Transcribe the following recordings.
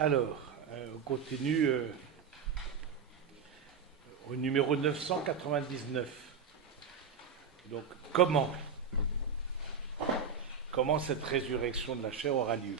Alors, on continue au numéro 999. Donc, comment cette résurrection de la chair aura lieu?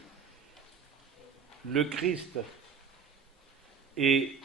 Le Christ est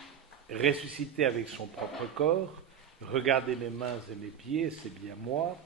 ressuscité avec son propre corps. Regardez mes mains et mes pieds, c'est bien moi.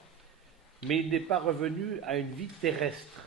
Mais il n'est pas revenu à une vie terrestre.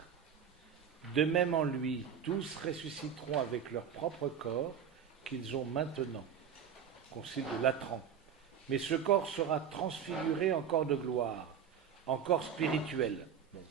De même en lui, tous ressusciteront avec leur propre corps qu'ils ont maintenant. Concile de Latran. Mais ce corps sera transfiguré en corps de gloire, en corps spirituel. Donc,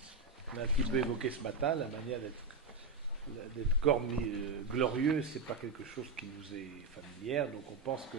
on a un petit peu évoqué ce matin la manière d'être corps glorieux, c'est pas quelque chose qui nous est familière, donc on pense que,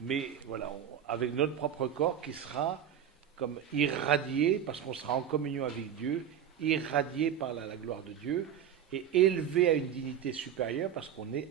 mais voilà, avec notre propre corps qui sera comme irradié, parce qu'on sera en communion avec Dieu, irradié par la gloire de Dieu, et élevé à une dignité supérieure, parce qu'on est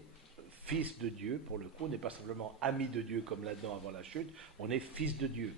fils de Dieu, pour le coup, on n'est pas simplement ami de Dieu comme là-dedans avant la chute, on est fils de Dieu,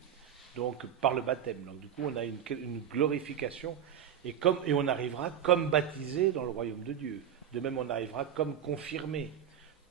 donc par le baptême. Donc du coup, on a une glorification, et on arrivera comme baptisé dans le royaume de Dieu. De même, on arrivera comme confirmé.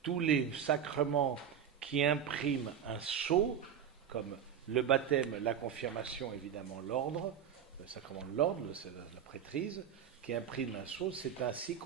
Tous les sacrements qui impriment un sceau, comme le baptême, la confirmation, évidemment l'ordre, le sacrement de l'ordre, c'est la prêtrise, qui imprime un sceau, c'est ainsi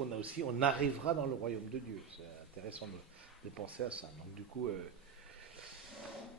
on arrivera dans le royaume de Dieu. C'est intéressant de penser à ça. Donc du coup,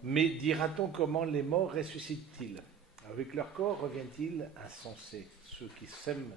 mais dira-t-on comment les morts ressuscitent-ils? Avec leur corps reviennent-ils insensés? Ceux qui sèment,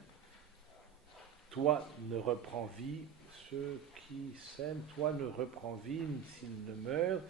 toi ne reprends vie, ceux qui sèment, toi ne reprends vie s'ils ne meurent,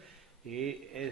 et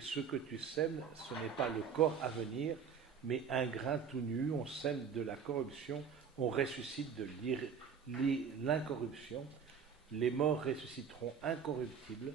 ce que tu sèmes, ce n'est pas le corps à venir, mais un grain tout nu. On sème de la corruption, on ressuscite de l'incorruption. Les morts ressusciteront incorruptibles.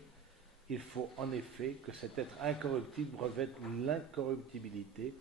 Il faut en effet que cet être incorruptible revête l'incorruptibilité,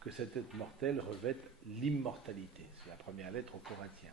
que cet être mortel revête l'immortalité. C'est la première lettre aux Corinthiens.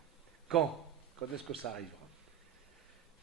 Quand est-ce que ça arrivera?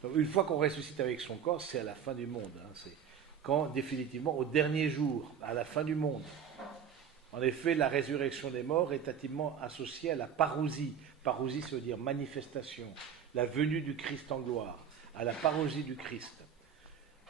Donc, une fois qu'on ressuscite avec son corps, c'est à la fin du monde. C'est quand, définitivement, au dernier jour, à la fin du monde. En effet, la résurrection des morts est intimement associée à la parousie. Parousie, ça veut dire manifestation, la venue du Christ en gloire, à la parousie du Christ.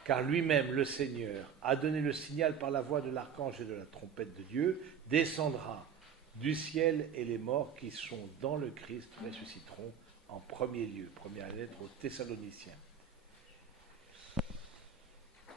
Car lui-même, le Seigneur, a donné le signal par la voix de l'archange et de la trompette de Dieu, descendra du ciel, et les morts qui sont dans le Christ ressusciteront en premier lieu. Première lettre aux Thessaloniciens.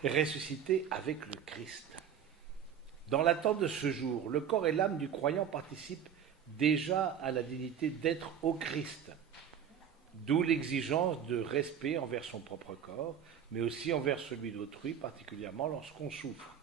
Ressuscité avec le Christ. Dans l'attente de ce jour, le corps et l'âme du croyant participent déjà à la dignité d'être au Christ, d'où l'exigence de respect envers son propre corps, mais aussi envers celui d'autrui, particulièrement lorsqu'on souffre.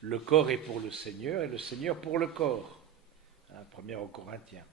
Le corps est pour le Seigneur et le Seigneur pour le corps. 1 aux Corinthiens.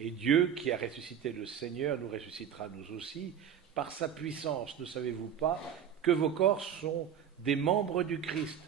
Et Dieu, qui a ressuscité le Seigneur, nous ressuscitera nous aussi, par sa puissance. Ne savez-vous pas que vos corps sont des membres du Christ?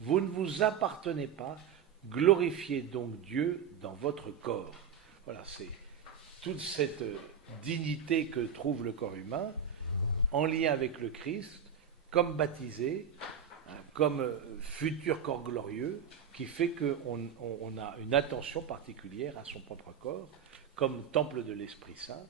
Vous ne vous appartenez pas, glorifiez donc Dieu dans votre corps. Voilà, c'est toute cette dignité que trouve le corps humain, en lien avec le Christ, comme baptisé, comme futur corps glorieux, qui fait qu'on a une attention particulière à son propre corps, comme temple de l'Esprit Saint.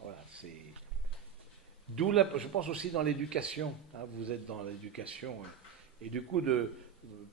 Voilà, c'est... D'où, je pense aussi dans l'éducation, vous êtes dans l'éducation, et du coup,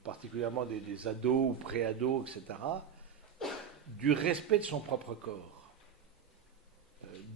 particulièrement des ados ou pré-ados, etc., du respect de son propre corps,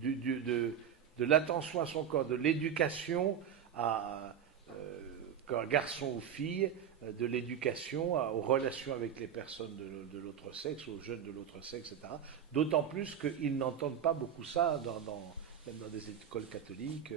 de l'attention à son corps, de l'éducation à garçon ou fille, de l'éducation aux relations avec les personnes de l'autre sexe, aux jeunes de l'autre sexe, etc. D'autant plus qu'ils n'entendent pas beaucoup ça, même dans des écoles catholiques.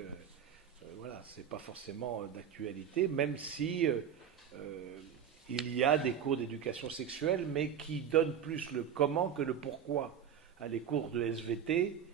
Voilà, c'est pas forcément d'actualité, même si il y a des cours d'éducation sexuelle, mais qui donnent plus le comment que le pourquoi. Les cours de SVT,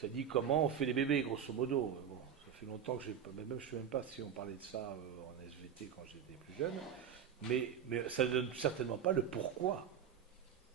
ça dit comment on fait des bébés, grosso modo. Bon, ça fait longtemps que j'ai pas, même je ne sais même pas si on parlait de ça en SVT quand j'étais plus jeune, mais ça ne donne certainement pas le pourquoi.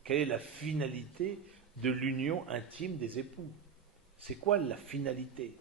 Quelle est la finalité de l'union intime des époux? C'est quoi la finalité?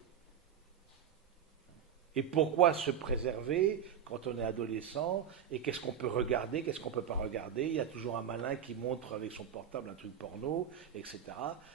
Et pourquoi se préserver quand on est adolescent? Et qu'est-ce qu'on peut regarder, qu'est-ce qu'on ne peut pas regarder? Il y a toujours un malin qui montre avec son portable un truc porno, etc.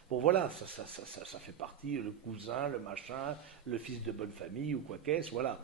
Bon voilà, ça fait partie, le cousin, le machin, le fils de bonne famille ou quoi qu'est-ce, voilà.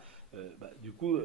Du coup,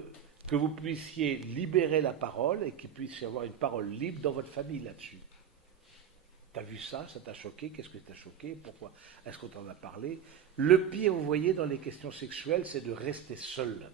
que vous puissiez libérer la parole et qu'il puisse y avoir une parole libre dans votre famille là-dessus. T'as vu ça, ça t'a choqué, qu'est-ce que t'a choqué, pourquoi est-ce qu'on t'en a parlé? Le pire, vous voyez, dans les questions sexuelles, c'est de rester seul.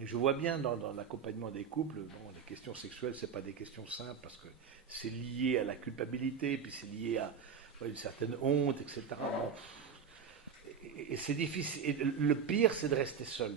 Et je vois bien dans l'accompagnement des couples, bon, les questions sexuelles, ce n'est pas des questions simples parce que c'est lié à la culpabilité, puis c'est lié à une certaine honte, etc. Bon. Et c'est difficile. Et le pire, c'est de rester seul.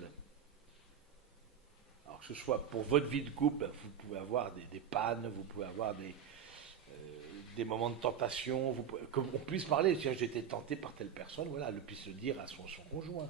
Alors que ce soit pour votre vie de couple, vous pouvez avoir des pannes, vous pouvez avoir des moments de tentation, qu'on puisse parler, tiens, j'ai été tenté par telle personne, voilà, elle puisse le dire à son conjoint.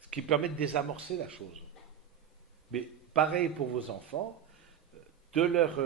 Ce qui permet de désamorcer la chose. Mais pareil pour vos enfants, de leur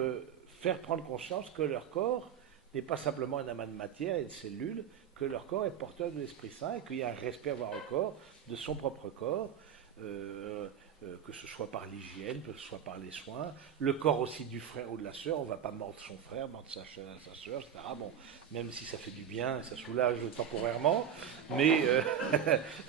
faire prendre conscience que leur corps n'est pas simplement un amas de matière et de cellules, que leur corps est porteur de l'Esprit Saint et qu'il y a un respect à avoir au corps, de son propre corps, que ce soit par l'hygiène, que ce soit par les soins, le corps aussi du frère ou de la sœur, on ne va pas mordre son frère, mordre sa sœur, etc. Bon, même si ça fait du bien, ça soulage temporairement, mais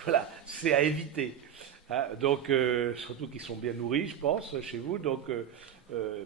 voilà, c'est à éviter. Hein, donc, surtout qu'ils sont bien nourris, je pense, chez vous. Donc,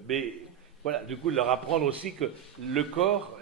mais voilà, du coup, leur apprendre aussi que le corps,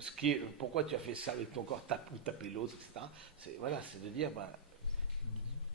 ce qui est, pourquoi tu as fait ça avec ton corps, ou taper l'autre, etc. C'est de dire,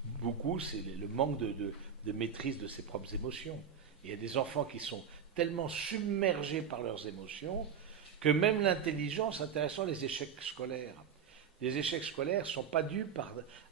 beaucoup, c'est le manque de maîtrise de ses propres émotions. Il y a des enfants qui sont tellement submergés par leurs émotions que même l'intelligence, intéressant les échecs scolaires. Les échecs scolaires ne sont pas dus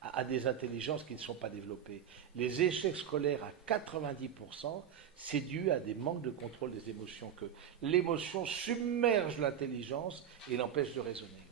à des intelligences qui ne sont pas développées. Les échecs scolaires, à 90%, c'est dû à des manques de contrôle des émotions, que l'émotion submerge l'intelligence et l'empêche de raisonner.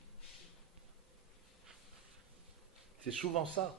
C'est souvent ça.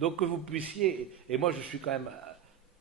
Donc que vous puissiez, et moi je suis quand même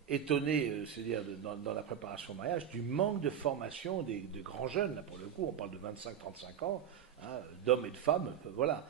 étonné, c'est-à-dire dans la préparation au mariage, du manque de formation de grands jeunes, là pour le coup, on parle de 25-35 ans, hein, d'hommes et de femmes, voilà.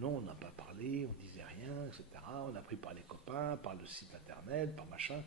Non, on n'a pas parlé, on disait rien, etc. On a pris par les copains, par le site internet, par machin.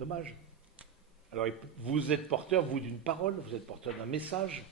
Dommage. Alors vous êtes porteur, vous, d'une parole, vous êtes porteur d'un message.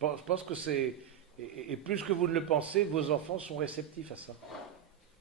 Je pense que c'est... Et plus que vous ne le pensez, vos enfants sont réceptifs à ça.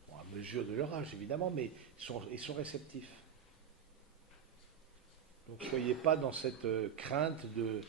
Bon, à mesure de leur âge, évidemment, mais ils sont réceptifs. Donc soyez pas dans cette crainte de...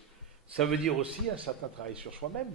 Ça veut dire aussi un certain travail sur soi-même,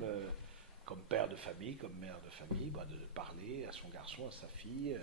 comme père de famille, comme mère de famille, de parler à son garçon, à sa fille,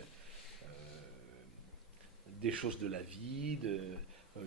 des choses de la vie,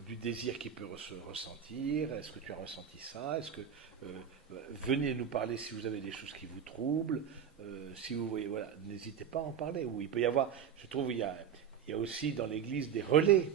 du désir qu'il peut ressentir. Est-ce que tu as ressenti ça? Est-ce que venez nous parler si vous avez des choses qui vous troublent. Si vous voyez, voilà, n'hésitez pas à en parler. Ou il peut y avoir, je trouve, il y a aussi dans l'Église des relais,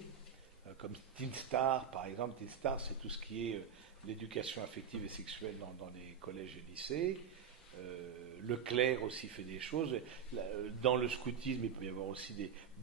comme Teen Star, par exemple. Teen Star, c'est tout ce qui est l'éducation affective et sexuelle dans les collèges et lycées. Le clerc aussi fait des choses. Dans le scoutisme, il peut y avoir aussi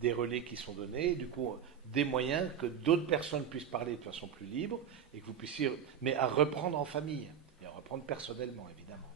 des relais qui sont donnés. Du coup, des moyens que d'autres personnes puissent parler de façon plus libre et que vous puissiez, mais à reprendre en famille et à reprendre personnellement, évidemment.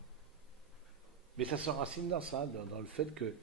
Mais ça s'enracine dans ça, dans le fait que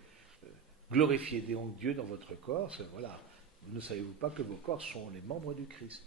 glorifiez donc Dieu dans votre corps. Voilà. Ne savez-vous pas que vos corps sont les membres du Christ?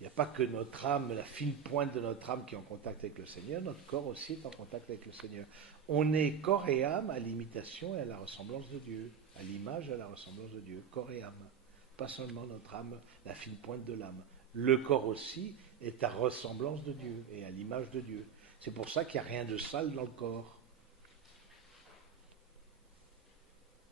Il n'y a pas que notre âme, la fine pointe de notre âme qui est en contact avec le Seigneur, notre corps aussi est en contact avec le Seigneur. On est corps et âme à l'imitation et à la ressemblance de Dieu, à l'image et à la ressemblance de Dieu, corps et âme. Pas seulement notre âme, la fine pointe de l'âme. Le corps aussi est à ressemblance de Dieu et à l'image de Dieu. C'est pour ça qu'il n'y a rien de sale dans le corps.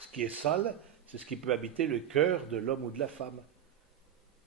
Ce qui est sale, c'est ce qui peut habiter le cœur de l'homme ou de la femme.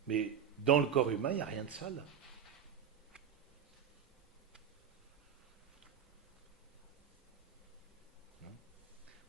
Mais dans le corps humain, il n'y a rien de sale.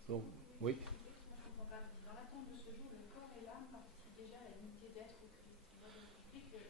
Donc, oui. Dans l'attente de ce jour, le corps et l'âme participent déjà à la dignité d'être au Christ. Moi, je m'explique que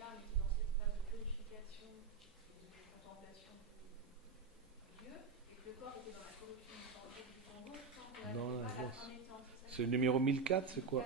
l'âme était dans cette phase de purification et de contemplation de Dieu, et que le corps était dans la corruption du tombeau, sans que la fin étant. C'est le numéro 1004, c'est quoi?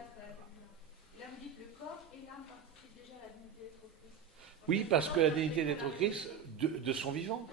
Oui, parce que la dignité d'être Christ, de son vivant.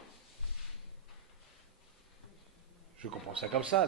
Je comprends ça comme ça.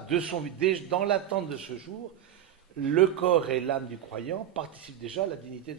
Dans l'attente de ce jour, le corps et l'âme du croyant participent déjà à la dignité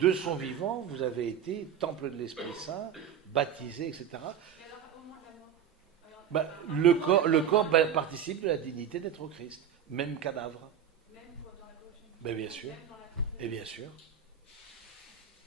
de son vivant. Vous avez été temple de l'Esprit Saint, baptisé, etc. Et alors, au moment de la mort Le corps participe de la dignité d'être au Christ, même cadavre. Même dans la corruption du Ben, bien sûr. même dans la Et bien sûr.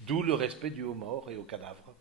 D'où le respect dû aux morts et aux cadavres.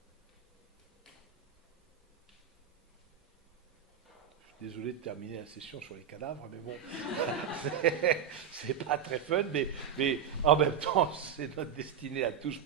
Je suis désolé de terminer la session sur les cadavres, mais bon, c'est pas très fun, mais en même temps, c'est notre destinée à tous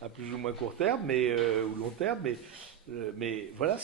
à plus ou moins court terme, ou long terme, mais voilà,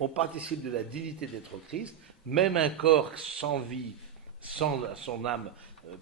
on participe de la dignité d'être Christ, même un corps sans vie, sans son âme,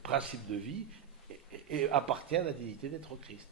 principe de vie, et appartient à la dignité d'être Christ.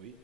Oui.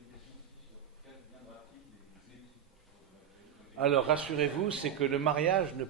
Alors rassurez-vous, c'est que le mariage ne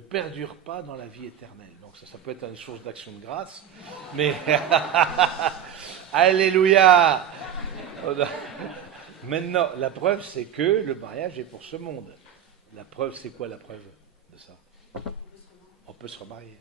perdure pas dans la vie éternelle. Donc ça peut être une source d'action de grâce, mais Alléluia. Maintenant, la preuve, c'est que le mariage est pour ce monde. La preuve, c'est quoi la preuve de ça? On peut se remarier.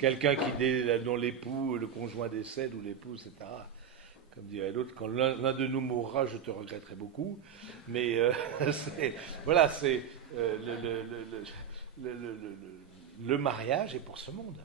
Quelqu'un dont l'époux, le conjoint décède, ou l'époux, etc. Comme dirait l'autre, quand l'un de nous mourra, je te regretterai beaucoup. Mais voilà, c'est le mariage est pour ce monde.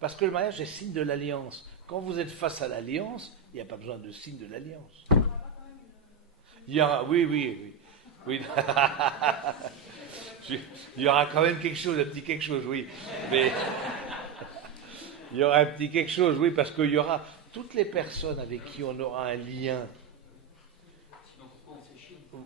Parce que le mariage est signe de l'alliance. Quand vous êtes face à l'alliance, il n'y a pas besoin de signe de l'alliance. Il y aura, oui. Il y aura quand même quelque chose, un petit quelque chose, oui. Mais il y aura un petit quelque chose, oui, parce qu'il y aura toutes les personnes avec qui on aura un lien.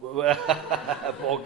Pour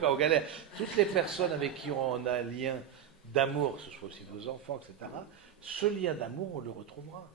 en galère. Toutes les personnes avec qui on a un lien d'amour, que ce soit aussi vos enfants, etc., ce lien d'amour, on le retrouvera.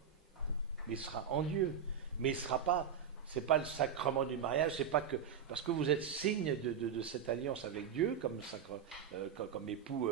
Mais il sera en Dieu. Mais il ne sera pas, c'est pas le sacrement du mariage, c'est pas que, parce que vous êtes signe de cette alliance avec Dieu, comme époux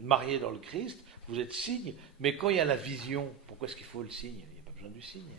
marié dans le Christ, vous êtes signe, mais quand il y a la vision, pourquoi est-ce qu'il faut le signe? Il n'y a pas besoin du signe.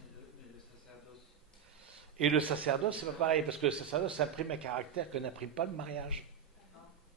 Et le sacerdoce, c'est pas pareil, parce que le sacerdoce imprime un caractère que n'imprime pas le mariage.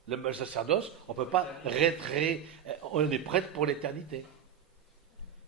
Le sacerdoce, on ne peut pas on est prêtre pour l'éternité.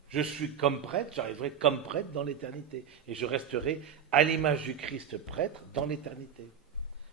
Je suis comme prêtre, j'arriverai comme prêtre dans l'éternité. Et je resterai à l'image du Christ prêtre dans l'éternité.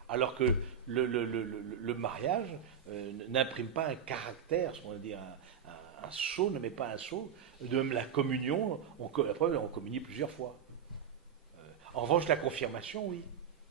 Alors que le mariage n'imprime pas un caractère, ce qu'on va dire, un sceau ne met pas un sceau. De même la communion, on communie plusieurs fois. En revanche, la confirmation, oui.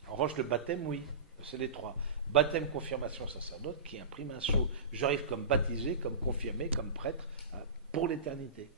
En revanche, le baptême, oui. C'est les trois. Baptême, confirmation, sacerdoce, qui imprime un sceau. J'arrive comme baptisé, comme confirmé, comme prêtre, pour l'éternité.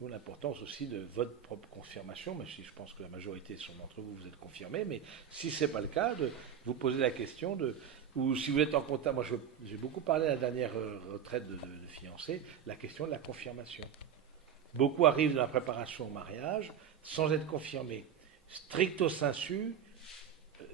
D'où l'importance aussi de votre propre confirmation, même si je pense que la majorité d'entre vous, vous êtes confirmés, mais si ce n'est pas le cas, de vous poser la question ou si vous êtes en contact, moi j'ai beaucoup parlé à la dernière retraite de fiancés, la question de la confirmation. Beaucoup arrivent dans la préparation au mariage sans être confirmés. Stricto sensu,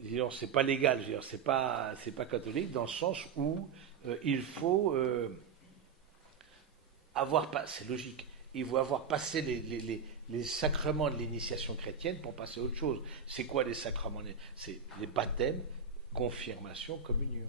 disons, c'est pas légal, c'est pas catholique, dans le sens où il faut c'est logique, il faut avoir passé les sacrements de l'initiation chrétienne pour passer à autre chose. C'est quoi les sacrements? C'est les baptêmes, confirmation, communion.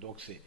Donc c'est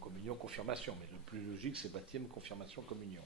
communion, confirmation, mais le plus logique c'est baptême, confirmation, communion.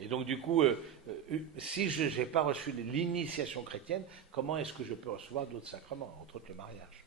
Et donc du coup, si je n'ai pas reçu l'initiation chrétienne, comment est-ce que je peux recevoir d'autres sacrements, entre autres le mariage?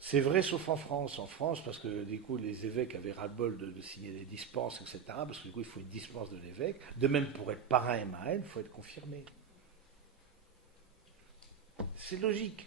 C'est vrai sauf en France. En France, parce que du coup les évêques avaient ras-le-bol de signer des dispenses, etc. Parce que du coup il faut une dispense de l'évêque. De même pour être parrain et marraine, il faut être confirmé. C'est logique.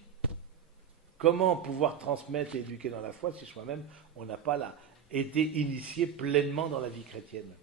Comment pouvoir transmettre et éduquer dans la foi si soi-même on n'a pas été initié pleinement dans la vie chrétienne?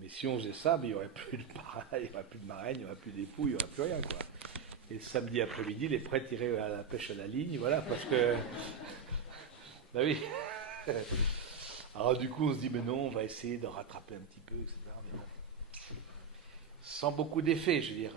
Mais si on faisait ça, il n'y aurait plus de parrain, il n'y aurait plus de marraine, il n'y aurait plus d'époux, il n'y aurait plus rien, quoi. Et le samedi après-midi, les prêtres iraient à la pêche à la ligne, voilà, parce que... Ben oui. Alors du coup, on se dit, mais non, on va essayer de rattraper un petit peu, etc. Mais bon. Sans beaucoup d'effet, je veux dire.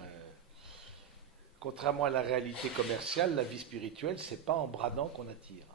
Contrairement à la réalité commerciale, la vie spirituelle, c'est pas en bradant qu'on attire.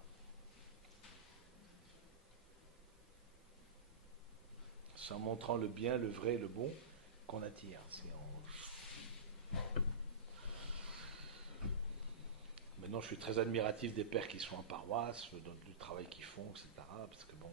C'est en montrant le bien, le vrai, le bon qu'on attire. Maintenant, je suis très admiratif des pères qui sont en paroisse, du travail qu'ils font, etc. Parce que bon,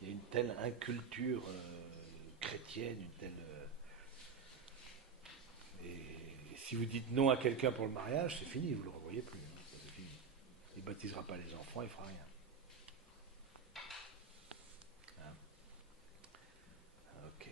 il y a une telle inculture chrétienne, une telle. Et si vous dites non à quelqu'un pour le mariage, c'est fini, vous ne le revoyez plus. C'est fini. Il ne baptisera pas les enfants, il ne fera rien. Hein? Ok.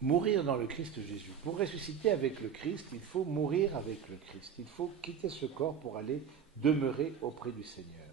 Mourir dans le Christ Jésus. Pour ressusciter avec le Christ, il faut mourir avec le Christ. Il faut quitter ce corps pour aller demeurer auprès du Seigneur.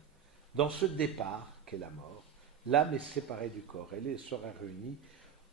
Dans ce départ qu'est la mort, l'âme est séparée du corps. Elle sera réunie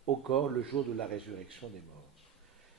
au corps le jour de la résurrection des morts.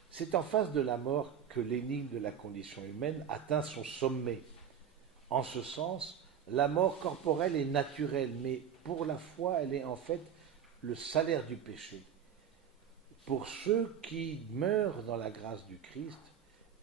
C'est en face de la mort que l'énigme de la condition humaine atteint son sommet. En ce sens, la mort corporelle est naturelle, mais pour la foi, elle est en fait le salaire du péché. Pour ceux qui meurent dans la grâce du Christ,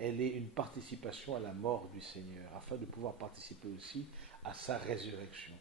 elle est une participation à la mort du Seigneur, afin de pouvoir participer aussi à sa résurrection.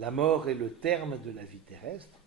La mort est le terme de la vie terrestre.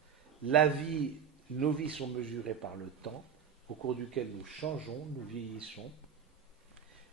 Nos vies sont mesurées par le temps, au cours duquel nous changeons, nous vieillissons.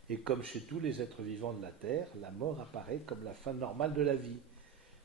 Et comme chez tous les êtres vivants de la terre, la mort apparaît comme la fin normale de la vie.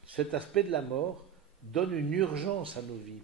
Cet aspect de la mort donne une urgence à nos vies.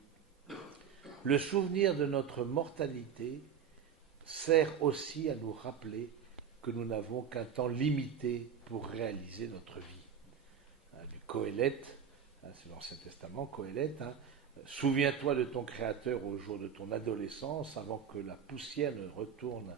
Le souvenir de notre mortalité sert aussi à nous rappeler que nous n'avons qu'un temps limité pour réaliser notre vie. Du Qoéleth, c'est l'Ancien Testament, Qoéleth, souviens-toi de ton Créateur au jour de ton adolescence, avant que la poussière ne retourne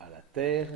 à la terre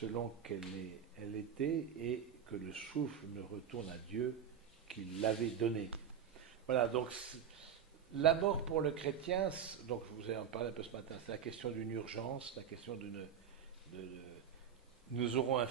selon qu'elle était, et que le souffle ne retourne à Dieu qui l'avait donné. Voilà, donc la mort pour le chrétien, donc je vous ai en parlé un peu ce matin, c'est la question d'une urgence, la question nous aurons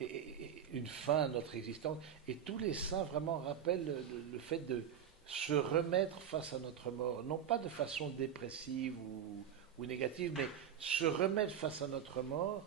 une fin à notre existence, et tous les saints vraiment rappellent le fait de se remettre face à notre mort, non pas de façon dépressive ou négative, mais se remettre face à notre mort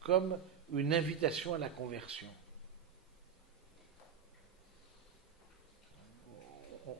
comme une invitation à la conversion.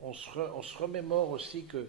On se remémore aussi que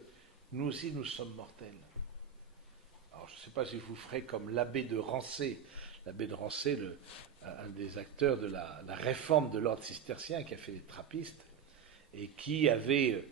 nous aussi nous sommes mortels. Alors je ne sais pas si je vous ferai comme l'abbé de Rancé. L'abbé de Rancé, un des acteurs de la réforme de l'ordre cistercien, qui a fait les trappistes, et qui avait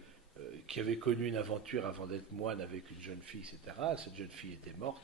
connu une aventure avant d'être moine avec une jeune fille, etc. Cette jeune fille était morte.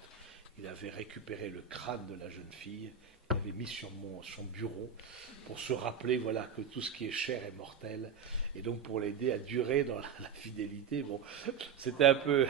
Il avait récupéré le crâne de la jeune fille, il l'avait mis sur son bureau pour se rappeler, voilà, que tout ce qui est chair est mortel, et donc pour l'aider à durer dans la fidélité. Bon, c'était un peu,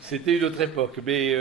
c'était une autre époque, mais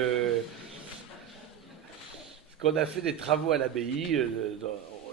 qu'on a fait des travaux à l'abbaye,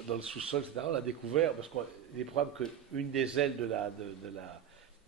dans le sous-sol, etc., on a découvert, parce qu'il est probable qu'une des ailes de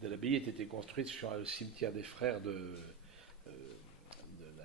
l'abbaye ait été construite sur le cimetière des frères de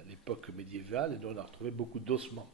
l'époque médiévale, et donc on a retrouvé beaucoup d'ossements.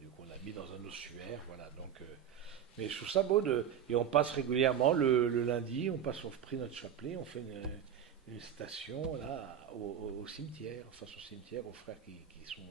Du coup, on l'a mis dans un ossuaire, voilà. Donc, mais je trouve ça beau, et on passe régulièrement le lundi, on prie notre chapelet, on fait une station là au cimetière, face au cimetière, aux frères qui sont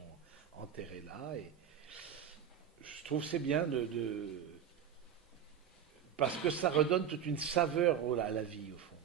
enterrés là, et je trouve c'est bien parce que ça redonne toute une saveur à la vie au fond.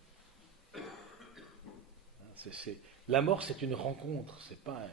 La mort, c'est une rencontre, c'est pas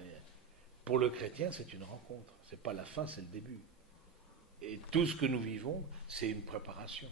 pour le chrétien, c'est une rencontre, c'est pas la fin, c'est le début. Et tout ce que nous vivons, c'est une préparation.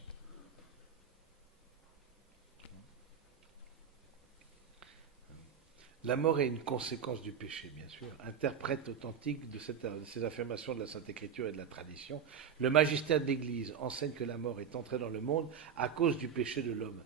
La mort est une conséquence du péché, bien sûr. Interprète authentique de ces affirmations de la Sainte Écriture et de la tradition, le magistère de l'Église enseigne que la mort est entrée dans le monde à cause du péché de l'homme.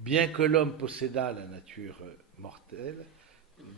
Bien que l'homme possédât la nature mortelle,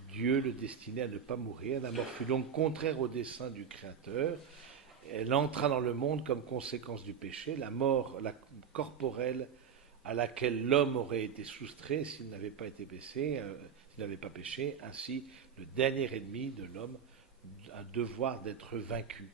Dieu le destinait à ne pas mourir. La mort fut donc contraire au dessein du Créateur. Elle entra dans le monde comme conséquence du péché. La mort corporelle à laquelle l'homme aurait été soustrait s'il n'avait pas été s'il n'avait pas péché, ainsi le dernier ennemi de l'homme a devoir d'être vaincu.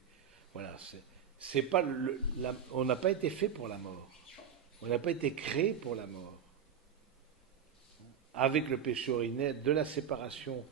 Voilà, c'est pas on n'a pas été fait pour la mort. On n'a pas été créé pour la mort. Avec le péché originel, de la séparation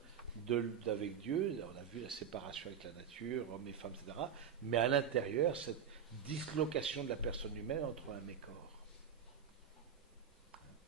avec Dieu, on a vu la séparation avec la nature, hommes et femmes, etc. Mais à l'intérieur, cette dislocation de la personne humaine entre âme et corps.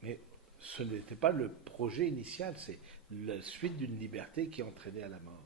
Mais ce n'était pas le projet initial, c'est la suite d'une liberté qui entraînait à la mort.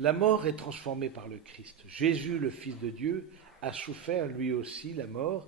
La mort est transformée par le Christ. Jésus, le Fils de Dieu, a souffert lui aussi la mort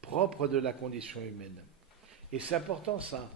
propre de la condition humaine. Et c'est important ça,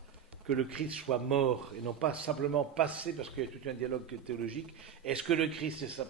que le Christ soit mort et non pas simplement passé, parce qu'il y a tout un dialogue théologique. Est-ce que le Christ est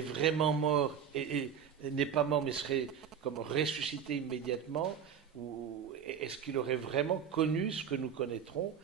vraiment mort et n'est pas mort mais serait comme ressuscité immédiatement, ou est-ce qu'il aurait vraiment connu ce que nous connaîtrons,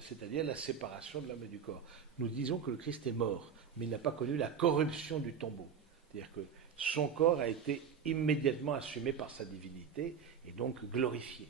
c'est-à-dire la séparation de l'âme et du corps? Nous disons que le Christ est mort, mais il n'a pas connu la corruption du tombeau. C'est-à-dire que son corps a été immédiatement assumé par sa divinité et donc glorifié.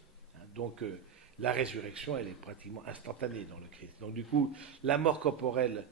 Donc la résurrection, elle est pratiquement instantanée dans le Christ. Donc du coup, la mort corporelle,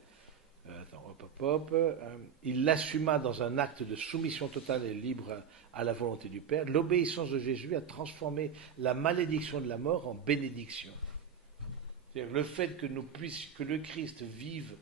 il l'assuma dans un acte de soumission totale et libre à la volonté du Père. L'obéissance de Jésus a transformé la malédiction de la mort en bénédiction. C'est-à-dire le fait que le Christ vive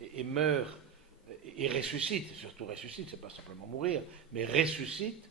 et meure et ressuscite, surtout ressuscite, c'est pas simplement mourir, mais ressuscite,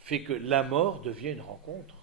fait que la mort devient une rencontre.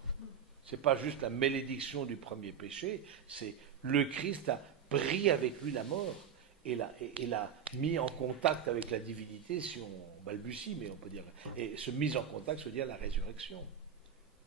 C'est pas juste la malédiction du premier péché, c'est le Christ a pris avec lui la mort et l'a mis en contact avec la divinité, si on balbutie, mais on peut dire. Et ce mise en contact se dit à la résurrection.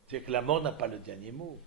C'est-à-dire que la mort n'a pas le dernier mot.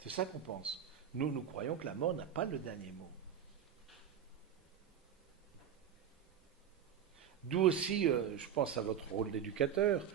C'est ça qu'on pense. Nous croyons que la mort n'a pas le dernier mot. D'où aussi, je pense à votre rôle d'éducateur.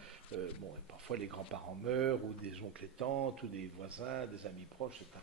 Parfois les grands-parents meurent, ou des oncles et tantes, ou des voisins, des amis proches, etc.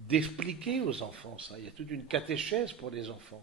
D'expliquer aux enfants ça. Il y a toute une catéchèse pour les enfants.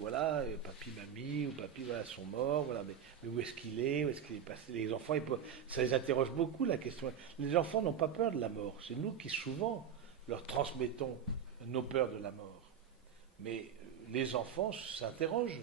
Voilà, papy, mamie, ou papy, voilà, sont morts, voilà, mais où est-ce qu'il est, où est-ce qu'il est passé? Les enfants, ça les interroge beaucoup, la question. Les enfants n'ont pas peur de la mort. C'est nous qui, souvent, leur transmettons nos peurs de la mort. Mais les enfants s'interrogent.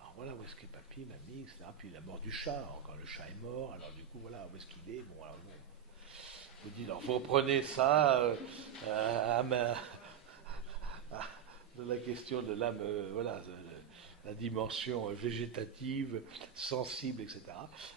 Alors voilà, où est-ce qu'est papy, mamie, etc. Puis la mort du chat, encore le chat est mort, alors du coup, voilà, où est-ce qu'il est? Bon, alors bon. Je vous dis, alors, vous reprenez ça de la question de l'âme, voilà, la dimension végétative, sensible, etc.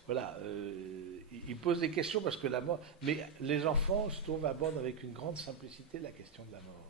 Voilà, il pose des questions parce que la mort. Mais les enfants, je trouve, abordent avec une grande simplicité la question de la mort.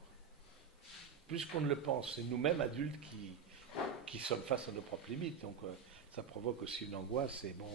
Plus qu'on ne le pense, c'est nous-mêmes adultes qui sommes face à nos propres limites. Donc ça provoque aussi une angoisse. Et bon.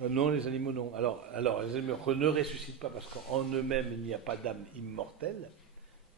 Non, les animaux non. Alors les animaux ne ressuscitent pas parce qu'en eux-mêmes il n'y a pas d'âme immortelle,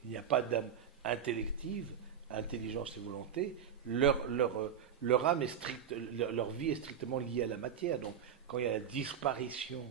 il n'y a pas d'âme intellective, intelligence et volonté. Leur âme est stricte, leur vie est strictement liée à la matière. Donc quand il y a la disparition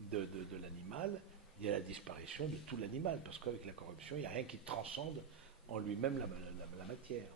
de l'animal, il y a la disparition de tout l'animal, parce qu'avec la corruption, il n'y a rien qui transcende en lui-même la matière.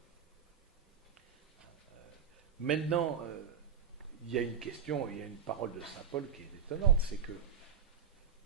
Maintenant, il y a une question, il y a une parole de saint Paul qui est étonnante, c'est que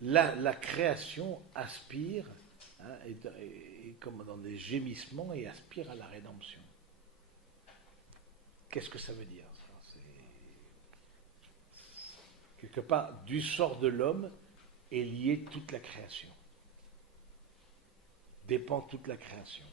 la création aspire, est comme dans des gémissements, et aspire à la rédemption. Qu'est-ce que ça veut dire, ça? C'est quelque part, du sort de l'homme est liée toute la création. Dépend toute la création.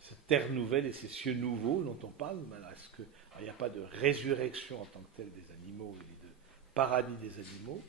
Cette terre nouvelle et ces cieux nouveaux dont on parle, est-ce que il n'y a pas de résurrection en tant que telle des animaux et de paradis des animaux,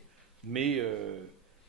mais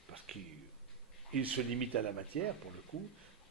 parce qu'il se limite à la matière pour le coup,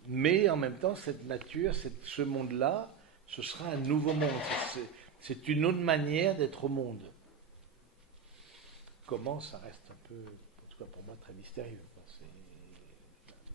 mais en même temps cette nature, ce monde-là, ce sera un nouveau monde. C'est une autre manière d'être au monde. Comment, ça reste un peu, en tout cas pour moi, très mystérieux.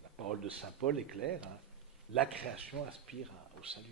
La parole de saint Paul est claire, la création aspire au salut.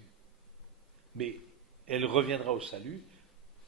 Mais elle reviendra au salut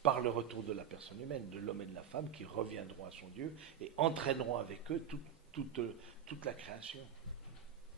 par le retour de la personne humaine, de l'homme et de la femme qui reviendront à son Dieu et entraîneront avec eux toute la création,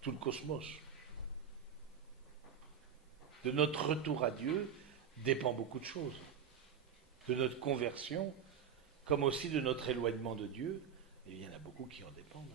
tout le cosmos. De notre retour à Dieu dépend beaucoup de choses. De notre conversion, comme aussi de notre éloignement de Dieu, et il y en a beaucoup qui en dépendent.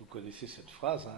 Vous connaissez cette phrase,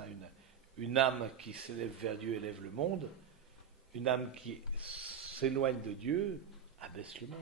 une âme qui s'élève vers Dieu élève le monde, une âme qui s'éloigne de Dieu abaisse le monde.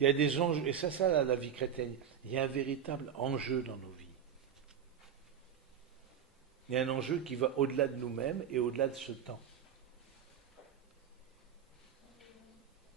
Il y a des enjeux, et ça la vie chrétienne, il y a un véritable enjeu dans nos vies. Il y a un enjeu qui va au-delà de nous-mêmes et au-delà de ce temps.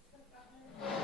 Ça paraît, enfin,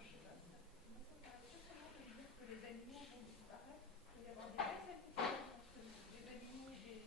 je sais pas, moi ça me paraît surprenant de dire que les animaux vont disparaître. Il peut y avoir des vraies complicités entre des animaux et des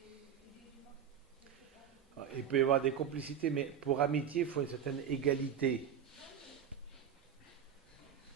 humains. Je sais pas. Il peut y avoir des complicités, mais pour amitié, il faut une certaine égalité.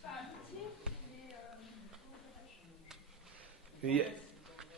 Pas amitié, mais comment dirais-je? Il y a-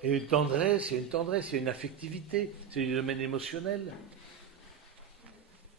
Et une tendresse, il y a une tendresse, il y a une affectivité, c'est du domaine émotionnel.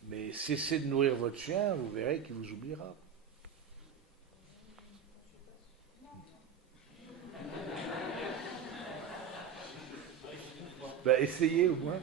Mais cessez de nourrir votre chien, vous verrez qu'il vous oubliera. Ben, essayez au moins.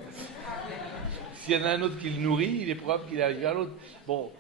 S'il y en a un autre qui le nourrit, il est probable qu'il arrive à l'autre. Bon,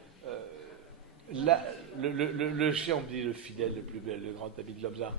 là, le chien, on me dit le fidèle, le plus bel, le grand ami de l'homme. Ça.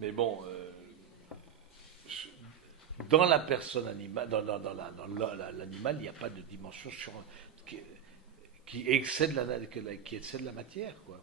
Mais bon, dans la personne animale, dans l'animal, il n'y a pas de dimension qui excède qui excède la matière, quoi.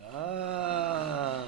Ah,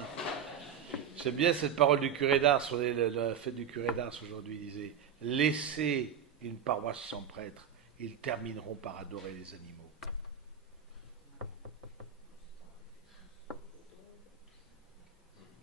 j'aime bien cette parole du curé d'Ars, on est la fête du curé d'Ars aujourd'hui, il disait, laissez une paroisse sans prêtre, ils termineront par adorer les animaux.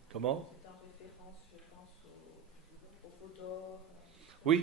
Comment? C'est en référence, je pense, au faux d'or. Oui,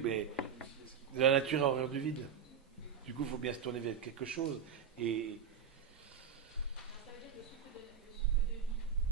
mais la nature a horreur du vide. Du coup, il faut bien se tourner vers quelque chose. Et Ça veut dire que le souffle de vie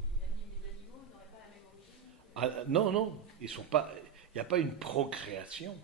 qui anime les animaux n'aurait pas la même origine. non, ils sont pas. Il n'y a pas une procréation.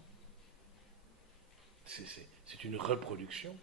C'est une reproduction.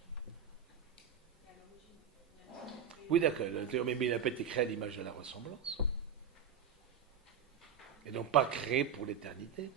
À l'origine. Oui, d'accord. Mais il n'a pas été créé à l'image de la ressemblance. Et donc pas créé pour l'éternité.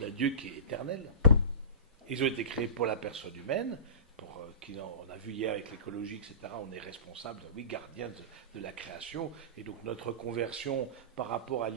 D'un Dieu qui est éternel. Ils ont été créés pour la personne humaine, on a vu hier avec l'écologie, etc., on est responsable, oui, gardien de la création, et donc notre conversion par rapport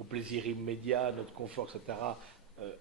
au plaisir immédiat, notre confort, etc.,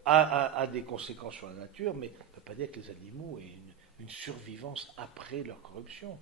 a des conséquences sur la nature, mais on ne peut pas dire que les animaux aient une survivance après leur corruption.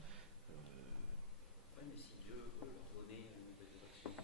Oui, mais si Dieu veut leur donner une nouvelle direction,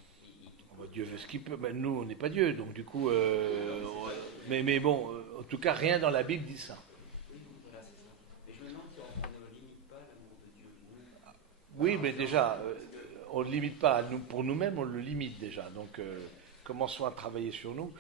Dieu veut ce qu'il peut, mais nous, on n'est pas Dieu, donc du coup... mais bon, en tout cas, rien dans la Bible dit ça. oui, voilà, c'est ça. Mais je me demande si on ne limite pas l'amour de Dieu. Oui, mais déjà, on ne le limite pas. Pour nous-mêmes, on le limite déjà. Donc, commençons à travailler sur nous.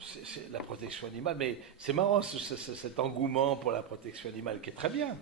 C'est la protection animale, mais c'est marrant cet engouement pour la protection animale qui est très bien.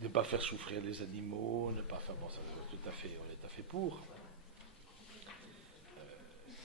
Ne pas faire souffrir les animaux, ne pas faire... Bon, ça, on est tout à fait pour.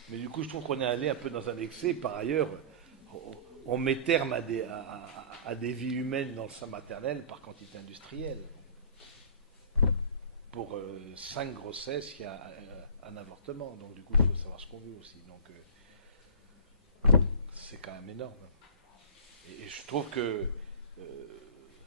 Mais du coup, je trouve qu'on est allé un peu dans un excès. Par ailleurs, on met terme à des vies humaines dans le sein maternel par quantité industrielle. Pour 5 grossesses, il y a un avortement. Donc, du coup, il faut savoir ce qu'on veut aussi. Donc, c'est quand même énorme. Et je trouve que...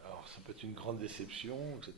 alors, ça peut être une grande déception, etc.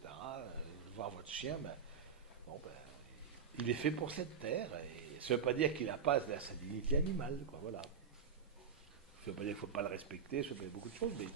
Voir votre chien, il est fait pour cette terre. Et ça ne veut pas dire qu'il n'a pas sa dignité animale. Quoi, voilà. Ça ne veut pas dire qu'il ne faut pas le respecter, ça veut pas dire beaucoup de choses, mais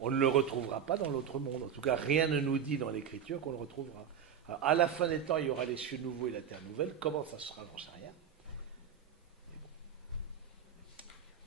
on ne le retrouvera pas dans l'autre monde. En tout cas, rien ne nous dit dans l'Écriture qu'on le retrouvera. Alors, à la fin des temps, il y aura les cieux nouveaux et la terre nouvelle. Comment ça sera, j'en sais rien.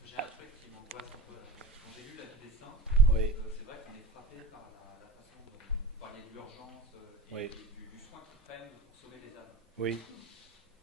J'ai un truc qui m'angoisse un peu. Quand j'ai lu la vie des saints, Oui. c'est vrai qu'on est frappé par la façon dont vous parliez de l'urgence et, Oui. et du soin qu'ils prennent pour sauver les âmes. Oui.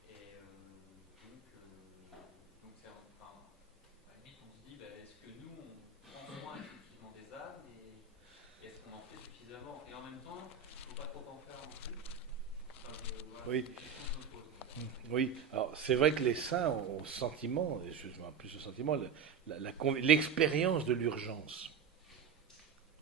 Et donc c'est, enfin, à la limite, on se dit, est-ce que nous, on prend soin effectivement des âmes et est-ce qu'on en fait suffisamment? Et en même temps, il ne faut pas trop en faire non plus. Enfin, voilà, Oui. c'est une question que je me pose. Oui, alors c'est vrai que les saints ont le sentiment, et je vois plus le sentiment, l'expérience de l'urgence.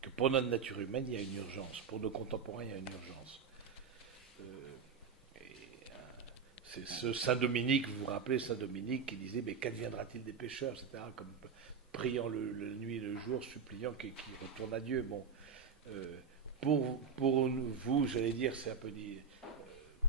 Que pour notre nature humaine, il y a une urgence. Pour nos contemporains, il y a une urgence. C'est ce Saint Dominique, vous vous rappelez, Saint Dominique qui disait, mais qu'adviendra-t-il des pécheurs, etc., comme priant la nuit et le jour, suppliant qu'ils retournent à Dieu. Bon, pour vous, j'allais dire, c'est un peu dit,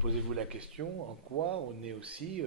posez-vous la question, en quoi on est aussi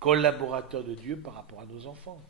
collaborateur de Dieu par rapport à nos enfants.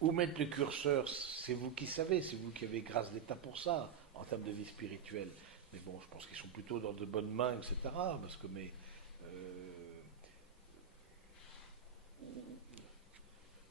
Où mettre le curseur, c'est vous qui savez, c'est vous qui avez grâce d'État pour ça, en termes de vie spirituelle. Mais bon, je pense qu'ils sont plutôt dans de bonnes mains, etc. Parce que,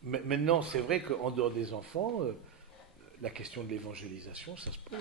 maintenant, c'est vrai qu'en dehors des enfants, la question de l'évangélisation, ça se pose.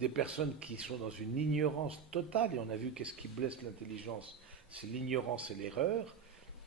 Des personnes qui sont dans une ignorance totale, et on a vu qu'est-ce qui blesse l'intelligence, c'est l'ignorance et l'erreur.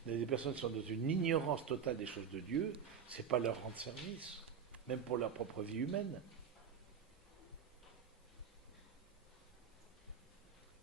Mais des personnes qui sont dans une ignorance totale des choses de Dieu, c'est pas leur rendre service, même pour leur propre vie humaine.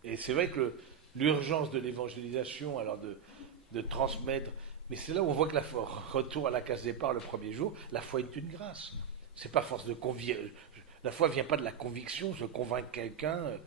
Et c'est vrai que l'urgence de l'évangélisation, alors de transmettre, mais c'est là où on voit que la foi, retour à la case départ le premier jour, la foi est une grâce. C'est pas force de la foi vient pas de la conviction, je convainc quelqu'un.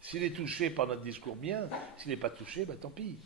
S'il est touché par notre discours bien, s'il n'est pas touché, tant pis.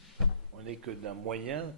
On n'est que d'un moyen,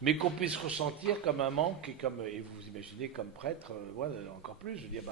mais qu'on puisse ressentir comme un manque, et vous imaginez comme prêtre, voilà, encore plus, je veux dire,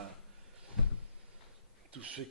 tous ceux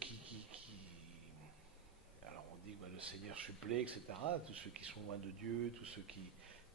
alors on dit le Seigneur supplée, etc., tous ceux qui sont loin de Dieu, tous ceux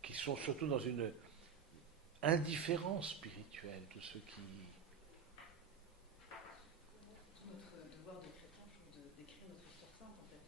qui sont surtout dans une indifférence spirituelle, tous ceux qui... Notre devoir de chrétien, je trouve, d'écrire notre histoire sainte, en fait.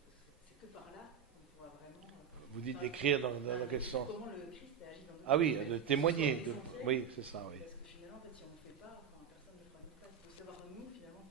C'est que par là qu'on pourra vraiment... Vous dites écrire dans quel sens? Comment le Christ a agi dans notre Ah oui, vie, de témoigner. Oui, c'est ça, oui. Parce que finalement, en fait, si on ne le fait pas, personne ne fera une place. Il faut savoir nous, finalement,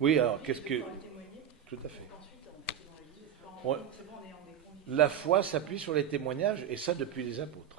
oui, alors qu'est-ce que... témoigner. Tout à fait. Ensuite, on peut dans l'Église. C'est bon, on est en des convictions. La foi s'appuie sur les témoignages, et ça depuis les apôtres.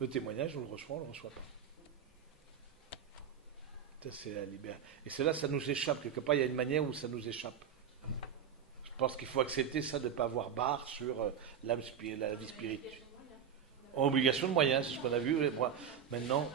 Le témoignage, on le reçoit, on ne le reçoit pas. Ça, c'est la liberté. Et c'est là, ça nous échappe. Quelque part, il y a une manière où ça nous échappe. Je pense qu'il faut accepter ça de ne pas avoir barre sur la vie spirituelle. Obligation de moyens, c'est ce qu'on a vu. Maintenant,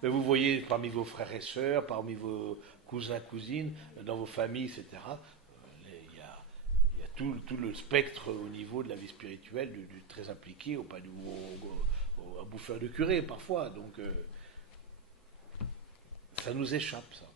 mais vous voyez parmi vos frères et sœurs, parmi vos cousins, cousines, dans vos familles, etc., il y a tout le spectre au niveau de la vie spirituelle, du très impliqué, au bouffeur de curé parfois. Donc, ça nous échappe, ça.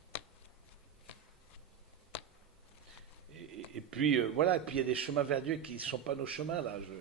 Et puis, voilà, et puis il y a des chemins vers Dieu qui ne sont pas nos chemins, là. Je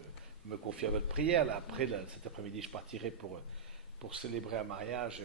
me confie à votre prière, là. Après, là, cet après-midi, je partirai pour célébrer un mariage.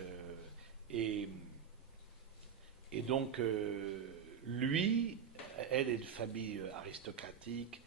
Et donc, lui, elle est de famille aristocratique,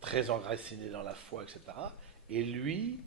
très enracinée dans la foi, etc. Et lui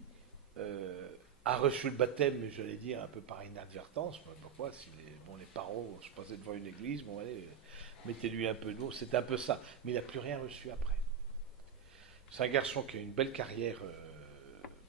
a reçu le baptême, mais j'allais dire un peu par inadvertance. Pourquoi si les parents se passaient devant une église, bon allez, mettez-lui un peu d'eau, c'est un peu ça. Mais il n'a plus rien reçu après. C'est un garçon qui a une belle carrière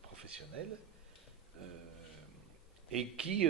professionnelle et qui,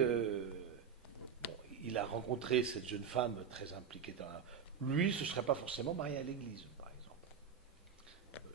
il a rencontré cette jeune femme très impliquée dans la... Lui, ce ne serait pas forcément marié à l'église, par exemple.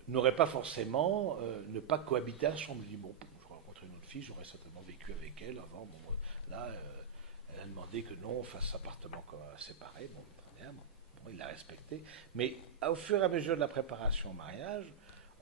N'aurait pas forcément ne pas cohabiter ensemble. Il dit, bon, je rencontre une autre fille, j'aurais certainement vécu avec elle avant. Bon, là, elle a demandé que non, on fasse appartement séparé. Bon, très bien, bon, il l'a respecté. Mais au fur et à mesure de la préparation au mariage,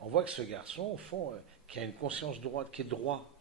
on voit que ce garçon, au fond, qui a une conscience droite, qui est droit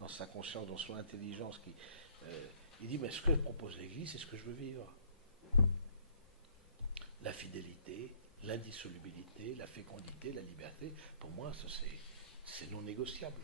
dans sa conscience, dans son intelligence, il dit, mais ce que propose l'Église, c'est ce que je veux vivre. La fidélité, l'indissolubilité, la fécondité, la liberté, pour moi, ça, c'est non négociable.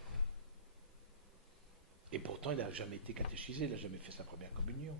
Et pourtant, il n'a jamais été catéchisé, il n'a jamais fait sa première communion.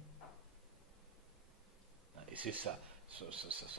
Et c'est sa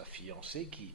fiancée qui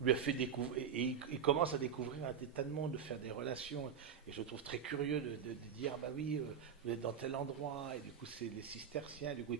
lui a fait découvrir, et il commence à découvrir un tas de monde, de faire des relations, et je trouve très curieux de dire, bah oui, vous êtes dans tel endroit, et du coup c'est les cisterciens, du coup,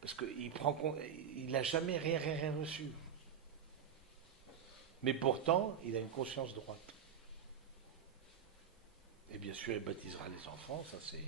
parce qu'il prend compte, il n'a jamais rien reçu. Mais pourtant, il a une conscience droite. Et bien sûr, il baptisera les enfants, ça c'est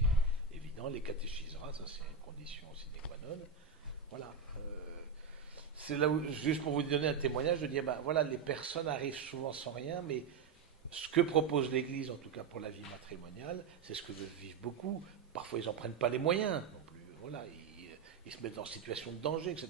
évident, les catéchisera, ça c'est une condition sine qua non. Voilà. C'est là où, juste pour vous donner un témoignage, de dire, voilà, les personnes arrivent souvent sans rien, mais ce que propose l'Église, en tout cas pour la vie matrimoniale, c'est ce que vivent beaucoup. Parfois, ils n'en prennent pas les moyens non plus. Voilà, ils se mettent en situation de danger, etc.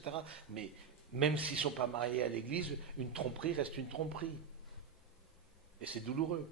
Mais même s'ils ne sont pas mariés à l'Église, une tromperie reste une tromperie. Et c'est douloureux.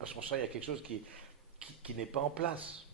Parce qu'on sent qu'il y a quelque chose qui n'est pas en place.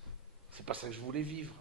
C'est pas ça que je voulais vivre.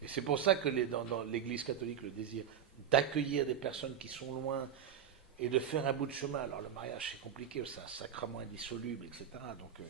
Et c'est pour ça que dans l'Église catholique, le désir d'accueillir des personnes qui sont loin, et de faire un bout de chemin. Alors le mariage c'est compliqué, c'est un sacrement indissoluble, etc. Donc,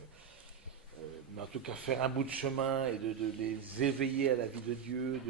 mais en tout cas faire un bout de chemin et de les éveiller à la vie de Dieu,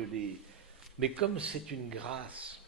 mais comme c'est une grâce,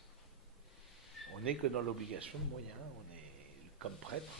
on n'est que dans l'obligation de moyens, on est comme prêtre,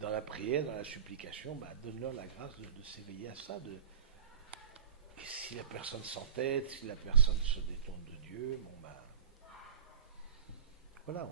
dans la prière, dans la supplication, donne-leur la grâce de s'éveiller à ça, et si la personne s'entête, si la personne se détourne de Dieu, voilà,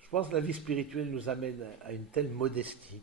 je pense que la vie spirituelle nous amène à une telle modestie,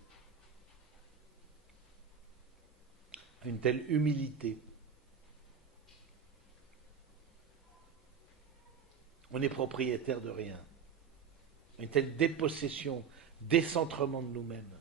à une telle humilité. On est propriétaire de rien. Une telle dépossession, décentrement de nous-mêmes.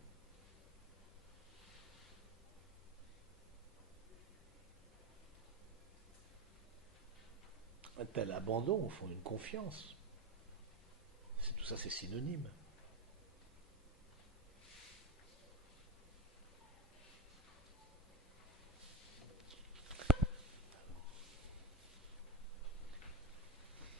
Un tel abandon, au fond, une confiance. Tout ça, c'est synonyme.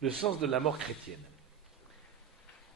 Le sens de la mort chrétienne.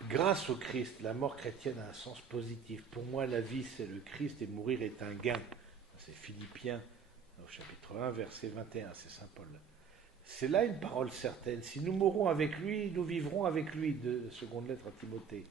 Grâce au Christ, la mort chrétienne a un sens positif. Pour moi, la vie, c'est le Christ et mourir est un gain. C'est Philippiens, au chapitre 1, verset 21, c'est saint Paul. C'est là une parole certaine. Si nous mourrons avec lui, nous vivrons avec lui, de seconde lettre à Timothée.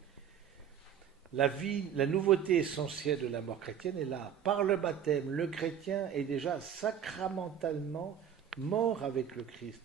La vie, la nouveauté essentielle de la mort chrétienne est là. Par le baptême, le chrétien est déjà sacramentalement mort avec le Christ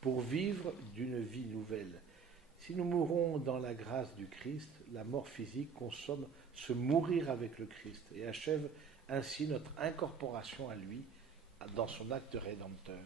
pour vivre d'une vie nouvelle. Si nous mourons dans la grâce du Christ, la mort physique consomme se mourir avec le Christ et achève ainsi notre incorporation à lui dans son acte rédempteur.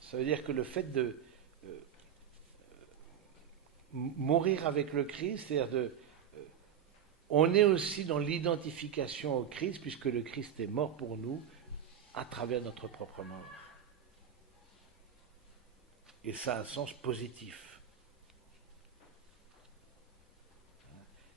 Ça veut dire que le fait de mourir avec le Christ, c'est-à-dire on est aussi dans l'identification au Christ, puisque le Christ est mort pour nous à travers notre propre mort. Et ça a un sens positif.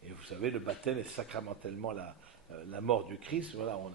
Et vous savez, le baptême est sacramentellement la mort du Christ. Voilà, on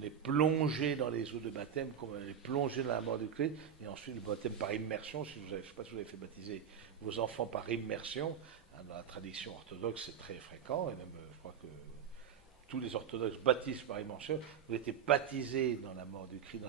est plongé dans les eaux de baptême, comme on est plongé dans la mort du Christ, et ensuite le baptême par immersion. Je ne sais pas si vous avez fait baptiser vos enfants par immersion. Dans la tradition orthodoxe, c'est très fréquent, et même je crois que tous les orthodoxes baptisent par immersion. Vous êtes baptisés dans la mort du Christ,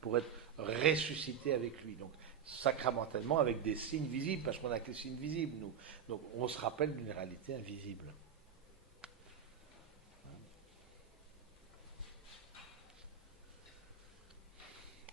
pour être ressuscité avec lui. Donc, sacramentellement, avec des signes visibles, parce qu'on n'a que des signes visibles, nous. Donc, on se rappelle d'une réalité invisible.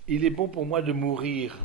Il est bon pour moi de mourir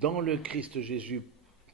dans le Christ Jésus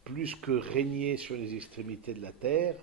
plus que régner sur les extrémités de la terre.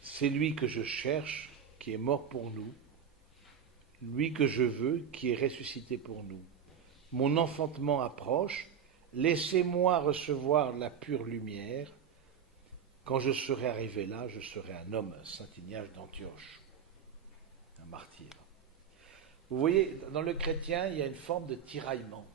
C'est lui que je cherche, qui est mort pour nous, lui que je veux, qui est ressuscité pour nous. Mon enfantement approche, laissez-moi recevoir la pure lumière. Quand je serai arrivé là, je serai un homme, saint Ignace d'Antioche, un martyr. Vous voyez, dans le chrétien, il y a une forme de tiraillement.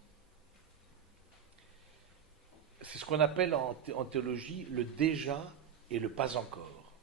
C'est ce qu'on appelle en théologie le déjà et le pas encore.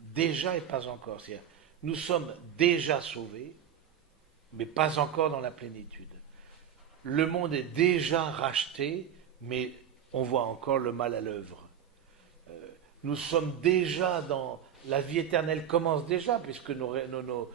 Déjà et pas encore. C'est-à-dire, nous sommes déjà sauvés, mais pas encore dans la plénitude. Le monde est déjà racheté, mais on voit encore le mal à l'œuvre. Nous sommes déjà dans... La vie éternelle commence déjà, puisque nos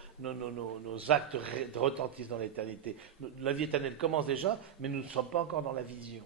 actes retentissent dans l'éternité. La vie éternelle commence déjà, mais nous ne sommes pas encore dans la vision.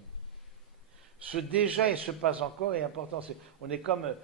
Ce déjà et ce pas encore est important. On est comme...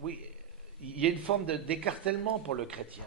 oui, il y a une forme d'écartèlement pour le chrétien.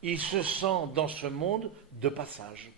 Il se sent dans ce monde de passage.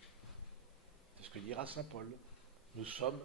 C'est ce que dira saint Paul. Nous sommes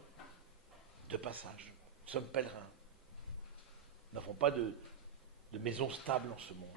de passage. Nous sommes pèlerins. Nous n'avons pas de maison stable en ce monde.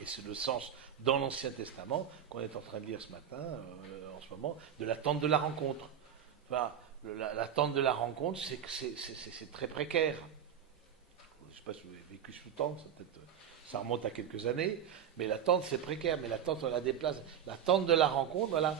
Et c'est le sens, dans l'Ancien Testament, qu'on est en train de lire ce matin, en ce moment, de la tente de la rencontre. Enfin, la tente de la rencontre, c'est très précaire. Je ne sais pas si vous avez vécu sous tente, ça remonte à quelques années, mais la tente, c'est précaire. Mais la tente, on la déplace. La tente de la rencontre, voilà.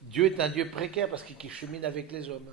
Dieu est un Dieu précaire parce qu'il chemine avec les hommes.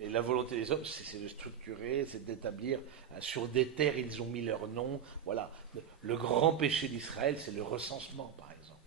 Et la volonté des hommes, c'est de structurer, c'est d'établir. Sur des terres, ils ont mis leur nom. Voilà. Le grand péché d'Israël, c'est le recensement, par exemple.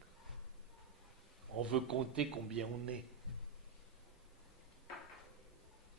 On veut compter combien on est.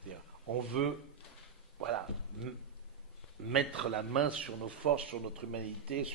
C'est-à-dire, on veut, voilà, mettre la main sur nos forces, sur notre humanité,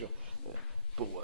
pour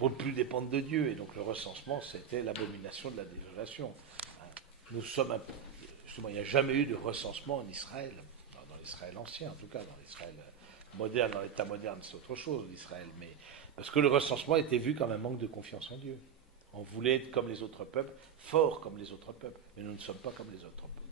ne plus dépendre de Dieu. Et donc le recensement, c'était l'abomination de la désolation. Nous sommes justement, il n'y a jamais eu de recensement en Israël, dans l'Israël ancien en tout cas, dans l'Israël moderne, dans l'État moderne, c'est autre chose, l'Israël, mais parce que le recensement était vu comme un manque de confiance en Dieu. On voulait être comme les autres peuples, forts comme les autres peuples, mais nous ne sommes pas comme les autres peuples.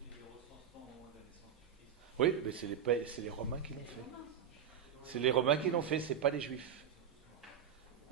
Oui, mais c'est les Romains qui l'ont fait. C'est les Romains qui l'ont fait, c'est pas les Juifs.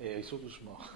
Et ils sont tous morts.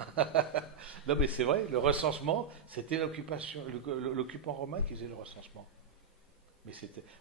Non, mais c'est vrai, le recensement, c'était l'occupant romain qui faisait le recensement.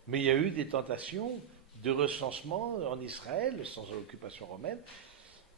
Mais il y a eu des tentations de recensement en Israël, sans l'occupation romaine,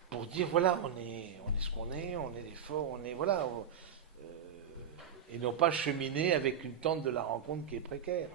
pour dire voilà, on est ce qu'on est des forts, on est voilà, et non pas cheminer avec une tente de la rencontre qui est précaire.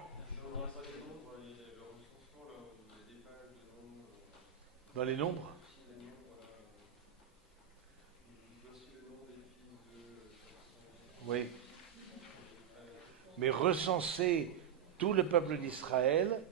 Dans les nombres. Oui. Mais recenser tout le peuple d'Israël,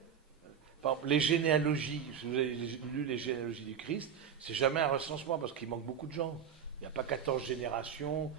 par exemple, les généalogies, si vous avez lu les généalogies du Christ, c'est jamais un recensement parce qu'il manque beaucoup de gens. Il n'y a pas 14 générations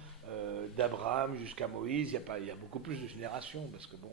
d'Abraham jusqu'à Moïse, il y a beaucoup plus de générations parce que bon,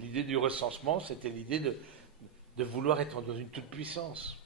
l'idée du recensement, c'était l'idée de vouloir être dans une toute-puissance.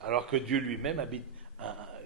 Alors que Dieu lui-même habite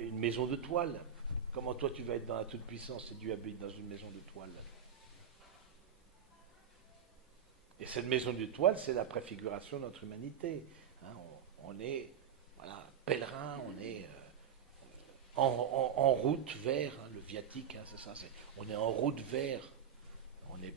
une maison de toile. Comment toi tu vas être dans la toute-puissance si Dieu habite dans une maison de toile? Et cette maison de toile, c'est la préfiguration de notre humanité. Hein, on est voilà, pèlerin, on est en route vers le viatique, hein, c'est ça. On est en route vers. On est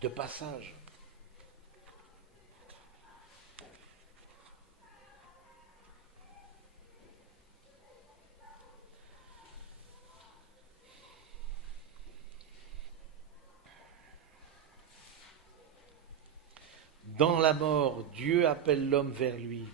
de passage. Dans la mort, Dieu appelle l'homme vers lui.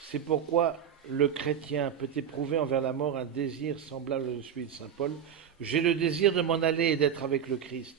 C'est pourquoi le chrétien peut éprouver envers la mort un désir semblable à celui de saint Paul. J'ai le désir de m'en aller et d'être avec le Christ.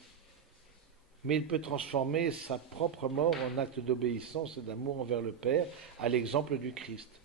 Mais il peut transformer sa propre mort en acte d'obéissance et d'amour envers le Père, à l'exemple du Christ.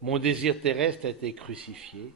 Mon désir terrestre a été crucifié.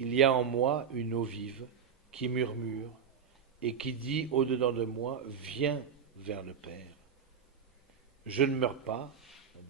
Il y a en moi une eau vive qui murmure et qui dit au-dedans de moi, viens vers le Père. Je ne meurs pas,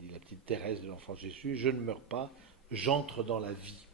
dit la petite Thérèse de l'Enfant Jésus, je ne meurs pas, j'entre dans la vie.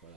Voilà.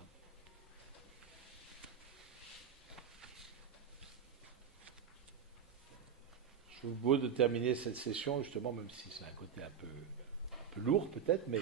Je trouve beau de terminer cette session, justement, même si c'est un côté un peu lourd peut-être, mais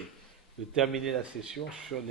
de terminer la session sur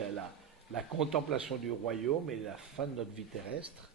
la contemplation du royaume et la fin de notre vie terrestre.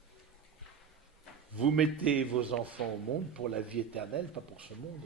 Vous mettez vos enfants au monde pour la vie éternelle, pas pour ce monde,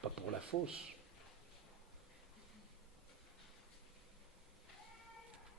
pas pour la fausse.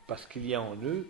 Parce qu'il y a en eux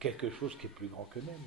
quelque chose qui est plus grand qu'eux-mêmes.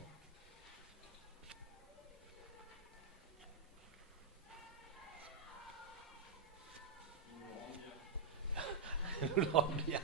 Nous le rend bien.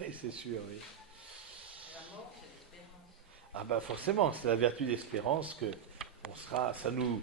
Oui, c'est sûr, oui. Ah ben forcément, c'est la vertu d'espérance que on sera, ça nous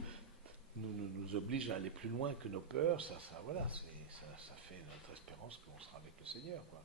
oblige à aller plus loin que nos peurs, ça fait notre espérance qu'on sera avec le Seigneur, quoi.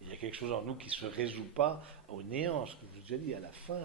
Et il y a quelque chose en nous qui ne se résout pas au néant, ce que je vous ai déjà dit, à la fin,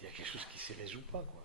il y a quelque chose qui ne se résout pas, quoi.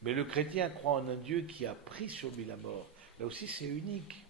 Mais le chrétien croit en un Dieu qui a pris sur lui la mort. Là aussi, c'est unique.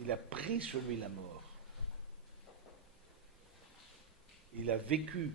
Il a pris sur lui la mort. Il a vécu.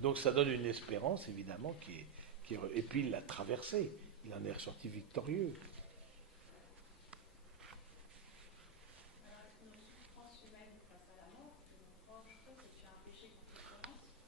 Donc ça donne une espérance, évidemment, et puis il l'a traversé. Il en est ressorti victorieux.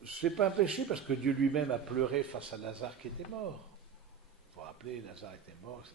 C'est pas un péché parce que Dieu lui-même a pleuré face à Lazare qui était mort. Il faut rappeler, Lazare était mort, etc.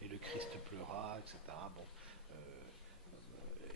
Et le Christ pleura, etc. Bon,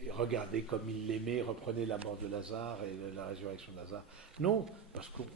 et regardez comme il l'aimait, reprenez la mort de Lazare et la résurrection de Lazare. Non, parce qu'on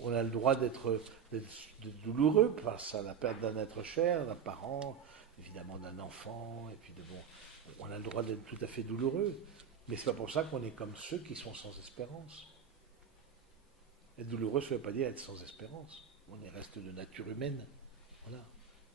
on a le droit d'être douloureux face à la perte d'un être cher, d'un parent, évidemment d'un enfant, et puis on a le droit d'être tout à fait douloureux. Mais c'est pas pour ça qu'on est comme ceux qui sont sans espérance. Être douloureux, ça ne veut pas dire être sans espérance. On reste de nature humaine. Voilà.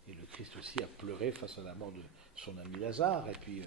Et le Christ aussi a pleuré face à la mort de son ami Lazare. Et puis,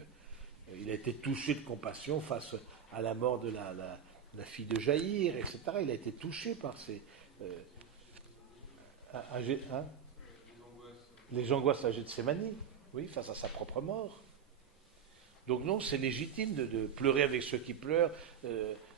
il a été touché de compassion face à la mort de la fille de Jaïr, etc. Il a été touché par ces... les angoisses à Gethsémani, oui, face à sa propre mort. Donc non, c'est légitime de pleurer avec ceux qui pleurent,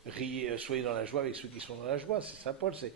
riez, soyez dans la joie avec ceux qui sont dans la joie. C'est Saint Paul, c'est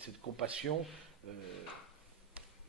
cette compassion,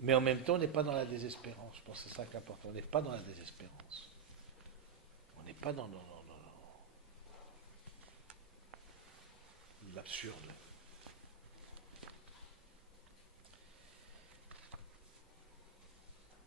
mais en même temps, on n'est pas dans la désespérance. Je pense que c'est ça qui est important. On n'est pas dans la désespérance. On n'est pas dans l'absurde.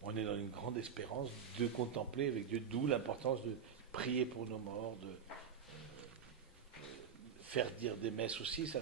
On est dans une grande espérance de contempler avec Dieu, d'où l'importance de prier pour nos morts, de faire dire des messes aussi. Ça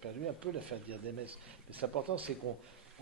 permet un peu de faire dire des messes. Mais l'important, c'est qu'on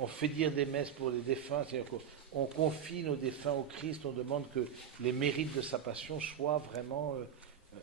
fait dire des messes pour les défunts, c'est-à-dire qu'on confie nos défunts au Christ, on demande que les mérites de sa passion soient vraiment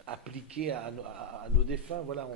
appliqués à nos défunts. Voilà,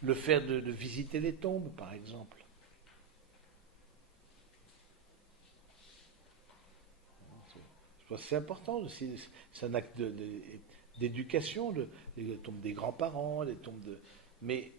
le faire de visiter les tombes, par exemple. C'est important aussi, c'est un acte d'éducation, les tombes des grands-parents, les tombes de... Mais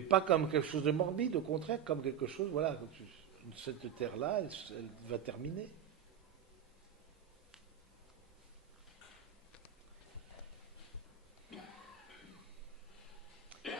pas comme quelque chose de morbide, au contraire, comme quelque chose, voilà, cette terre-là, elle va terminer.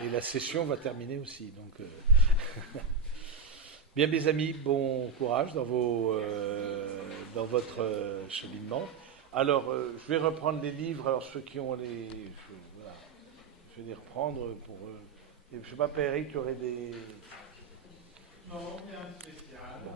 Et la session va terminer aussi, donc... Bien, mes amis, bon courage dans votre cheminement. Alors, je vais reprendre les livres. Alors, ceux qui ont les... Voilà, je vais les reprendre pour... je ne sais pas, Père Eric, tu aurais des... Non, rien de spécial. Bon.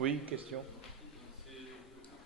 Oui, une question. Le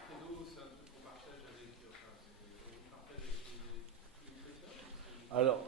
credo, c'est un truc qu'on partage avec les chrétiens. Alors,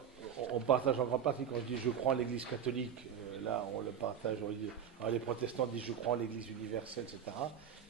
on partage en grande partie quand je dis je crois en l'Église catholique. Là, on le partage. Alors, les protestants disent je crois en l'Église universelle, etc.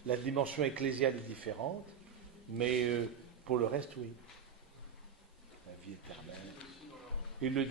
La dimension ecclésiale est différente, mais pour le reste, oui. La vie éternelle. Ils le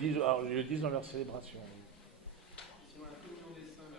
disent dans leur célébration. Sinon, la communion des saints,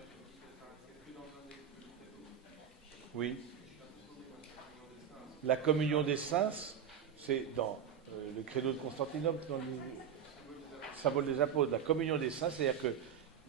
c'est que dans un des credos. Oui. La communion des saints, c'est dans le credo de Constantinople, dans le symbole des apôtres. La communion des saints, c'est-à-dire que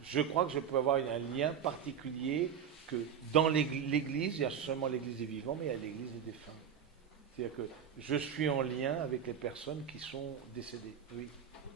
je crois que je peux avoir un lien particulier, que dans l'Église, il y a seulement l'Église des vivants, mais il y a l'Église des défunts. C'est-à-dire que je suis en lien avec les personnes qui sont décédées. Oui.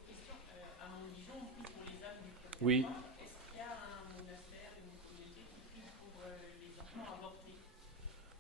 Question, à Montdijon, pour les âmes du purgatoire, Oui. est-ce qu'il y a un monastère, une communauté qui prie pour les enfants avortés?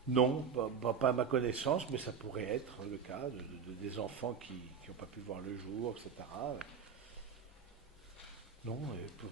Non, pas à ma connaissance, mais ça pourrait être le cas des enfants qui n'ont pas pu voir le jour, etc. Non,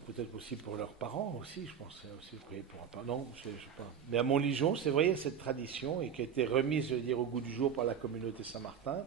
peut-être aussi pour leurs parents aussi, je pensais aussi prier pour un parent. Non, je ne sais pas. Mais à Montligeon, c'est vrai, il y a cette tradition, et qui a été remise, je veux dire, au goût du jour par la communauté Saint-Martin,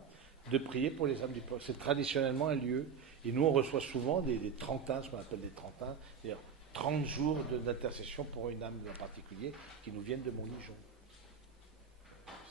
de prier pour les âmes du purgatoire. C'est traditionnellement un lieu. Et nous, on reçoit souvent des trentins, ce qu'on appelle des trentins, c'est-à-dire 30 jours d'intercession pour une âme en particulier, qui nous viennent de Montligeon.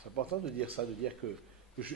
C'est important de dire ça, de dire que...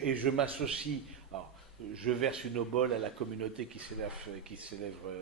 Et je m'associe... Alors, je verse une obole à la communauté qui célèbre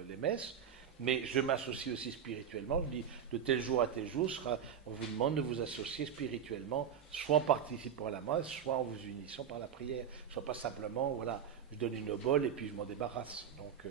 les messes, mais je m'associe aussi spirituellement. Je dis, de tel jour à tel jour, on vous demande de vous associer spirituellement, soit en participant à la messe, soit en vous unissant par la prière. Soit pas simplement, voilà, je donne une obole et puis je m'en débarrasse. Donc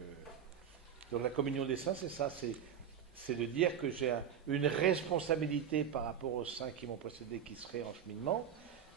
la communion des saints, c'est ça, c'est de dire que j'ai une responsabilité par rapport aux saints qui m'ont précédé, qui seraient en cheminement,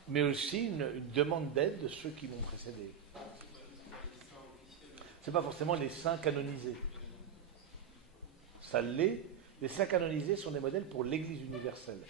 mais aussi une demande d'aide de ceux qui m'ont précédé. Ce n'est pas forcément les saints canonisés. Ça l'est. Les saints canonisés sont des modèles pour l'Église universelle.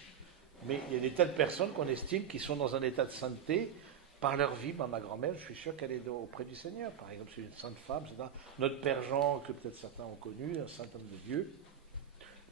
Mais il y a des tas de personnes qu'on estime qui sont dans un état de sainteté par leur vie. Ma grand-mère, je suis sûr qu'elle est auprès du Seigneur. Par exemple, c'est une sainte femme. C'est notre Père Jean, que peut-être certains ont connu, un saint homme de Dieu.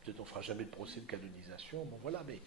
Peut-être on ne fera jamais de procès de canonisation. Bon, voilà, mais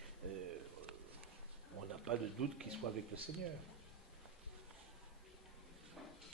on n'a pas de doute qu'il soit avec le Seigneur.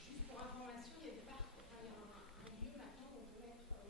Juste pour information, il y a des parcs, enfin, il y a un lieu maintenant où on peut être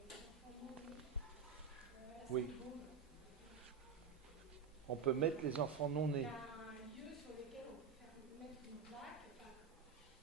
peut mettre les enfants non Il y nés. a un lieu sur lequel on peut faire mettre une plaque. Enfin,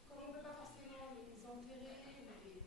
comme on ne peut pas forcément les enterrer,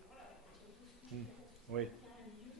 voilà, entre tous, Oui. il y a un lieu.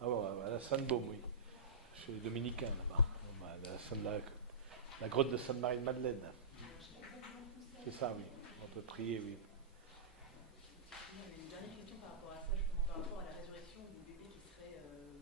Ah bon, à la Sainte-Baume, oui. Chez les Dominicains, là-bas. La grotte de Sainte-Marie-de-Madeleine. C'est ça, oui. On peut prier, oui. Une dernière question par rapport à ça, justement, par rapport à la résurrection des bébés qui seraient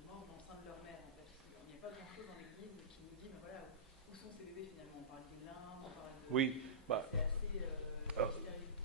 morts dans le sein de leur mère. En fait. Il n'y a pas grand-chose dans l'Église qui nous dit, mais voilà, où sont ces bébés finalement? On parle du limbe, on parle de... Oui, bah, c'est assez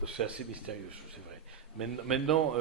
c'est assez mystérieux. mystérieux, c'est vrai. Maintenant,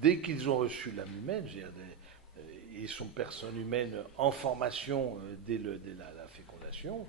dès qu'ils ont reçu l'âme humaine, je veux dire, ils sont personnes humaines en formation dès la fécondation,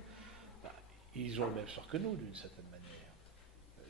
bah, ils ont le même sort que nous, d'une certaine manière.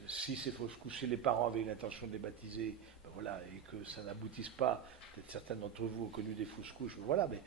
Si c'est fausses couches, si les parents avaient l'intention de les baptiser, ben voilà, et que ça n'aboutisse pas, peut-être certains d'entre vous ont connu des fausses couches, voilà, mais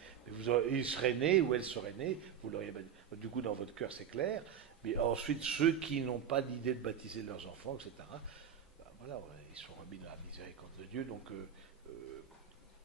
ils seraient nés ou elles seraient nées, vous l'auriez baptisé. Du coup, dans votre cœur, c'est clair. Mais ensuite, ceux qui n'ont pas d'idée de baptiser leurs enfants, etc., ben voilà, ils sont remis dans la miséricorde de Dieu. Donc,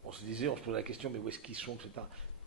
on se pose la question, mais où est-ce qu'ils sont, etc.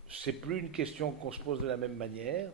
C'est plus une question qu'on se pose de la même manière,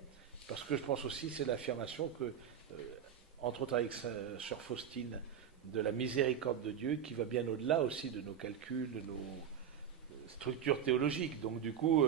parce que je pense aussi, c'est l'affirmation que, entre autres avec Sœur Faustine, de la miséricorde de Dieu, qui va bien au-delà aussi de nos calculs, de nos structures théologiques. Donc, du coup,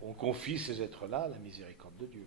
on confie ces êtres-là à la miséricorde de Dieu.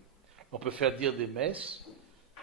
On peut faire dire des messes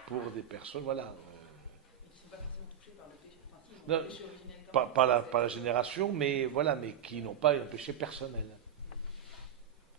pour des personnes, voilà. Ils ne sont pas forcément touchés par le péché. Enfin, si, ils ont Non, le péché originel quand même. Pas la génération, mais voilà, mais qui n'ont pas un péché personnel.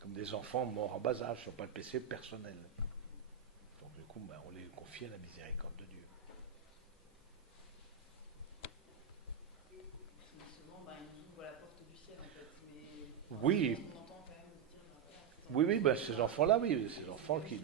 Comme des enfants morts en bas âge, qui n'ont pas le péché personnel. Donc du coup, on les confie à la miséricorde de Dieu. Souvent, ils ouvrent la porte du ciel, en fait. Mais Oui. on entend quand même se dire, voilà, Oui, ces enfants-là, oui, ces enfants qui...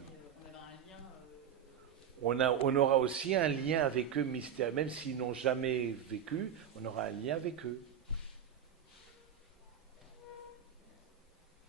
on avait un lien... On aura aussi un lien avec eux mystérieux, même s'ils n'ont jamais vécu, on aura un lien avec eux.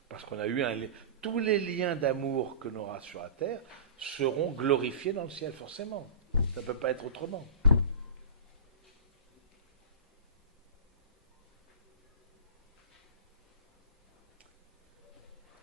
Parce qu'on a eu un lien. Tous les liens d'amour que l'on aura sur la terre seront glorifiés dans le ciel, forcément. Ça ne peut pas être autrement.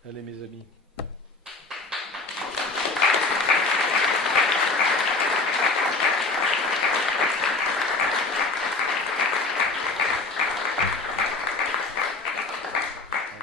Allez, mes amis.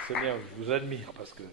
C'est bien, je vous admire parce que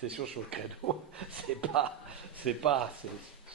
c'est sûr sur le credo, c'est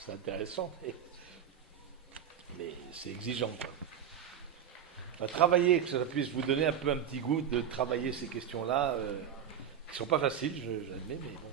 intéressant, mais c'est exigeant, quoi. On va travailler, que ça puisse vous donner un petit goût de travailler ces questions-là, qui ne sont pas faciles, j'admets, mais bon.